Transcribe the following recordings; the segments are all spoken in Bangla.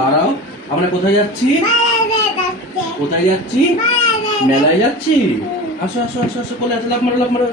দাঁড়াও, আমরা কোথায় যাচ্ছি? কোথায় যাচ্ছি? মেলায় যাচ্ছি। আসো আসো আসো আসো, কোলে আসো, লাফ মারো লাফ মারো।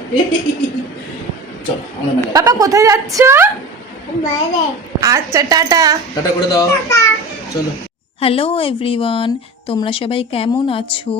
চলো আমরা মেলায়। বাবা কোথায় যাচ্ছ? আচ্ছা, টাটা। টাটা করে দাও। চলো। হ্যালো এভরিওয়ান, তোমরা সবাই কেমন আছো?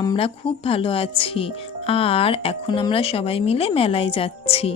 আমরা খুব ভালো আছি। আর এখন আমরা সবাই মিলে মেলায় যাচ্ছি।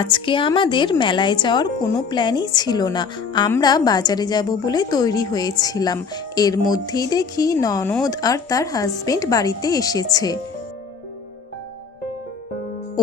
আজকে আমাদের মেলায় যাওয়ার কোনো প্ল্যানই ছিল না। আমরা বাজারে যাব বলে তৈরি হয়েছিলাম। এর মধ্যেই দেখি ননদ আর তার হাজবেন্ড বাড়িতে এসেছে।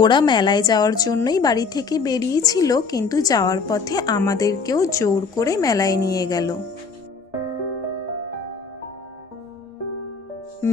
ওরা মেলায় যাওয়ার জন্যই বাড়ি থেকে বেরিয়েছিল, কিন্তু যাওয়ার পথে আমাদেরকেও জোর করে মেলায় নিয়ে গেল।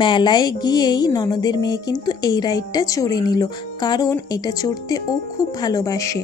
মেলায় গিয়েই ননদের মেয়ে কিন্তু এই রাইডটা চড়ে নিল, কারণ এটা চড়তে ও খুব ভালোবাসে।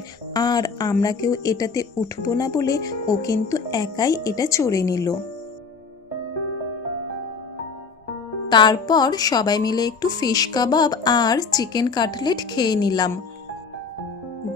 আর আমরা কেউ এটাতে উঠবো না বলে ও কিন্তু একাই এটা চড়ে নিল। তারপর সবাই মিলে একটু ফিশ কাবাব আর চিকেন কাটলেট খেয়ে নিলাম।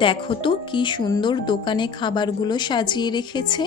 দেখো তো কি সুন্দর দোকানে খাবারগুলো সাজিয়ে রেখেছে।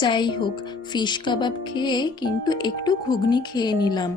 যাই হোক, ফিশ কাবাব খেয়ে কিন্তু একটু ঘুগনি খেয়ে নিলাম।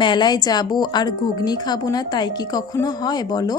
মেলায় যাব আর ঘুগনি খাবো না, তাই কি কখনো হয় বলো?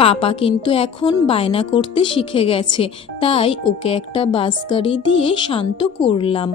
পাপা কিন্তু এখন বায়না করতে শিখে গেছে, তাই ওকে একটা বাস গাড়ি দিয়ে শান্ত করলাম।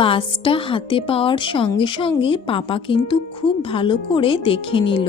বাসটা হাতে পাওয়ার সঙ্গে সঙ্গে পাপা কিন্তু খুব ভালো করে দেখে নিল।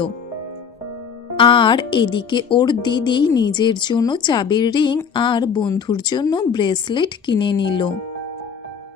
আর এদিকে ওর দিদি নিজের জন্য চাবির রিং আর বন্ধুর জন্য ব্রেসলেট কিনে নিল।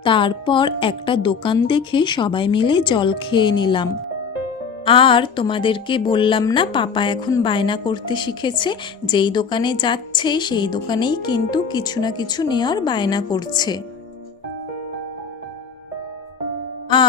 তারপর একটা দোকান দেখে সবাই মিলে জল খেয়ে নিলাম। আর তোমাদেরকে বললাম না, পাপা এখন বায়না করতে শিখেছে, যেই দোকানে যাচ্ছে সেই দোকানেই কিন্তু কিছু না কিছু নেওয়ার বায়না করছে।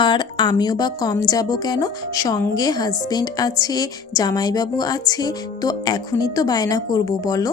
আর আমিও বা কম যাব কেন? সঙ্গে হাজবেন্ড আছে, জামাইবাবু আছে, তো এখনই তো বায়না করব বলো।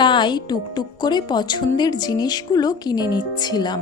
তাই টুকটুক করে পছন্দের জিনিসগুলো কিনে নিচ্ছিলাম।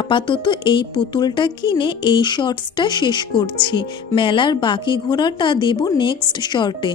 আপাতত এই পুতুলটা কিনে এই শর্টসটা শেষ করছি। মেলার বাকি ঘোরাটা দেব নেক্সট শর্টে।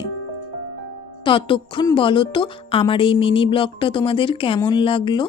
ততক্ষণ বলো তো আমার এই মিনি ব্লগটা তোমাদের কেমন লাগলো?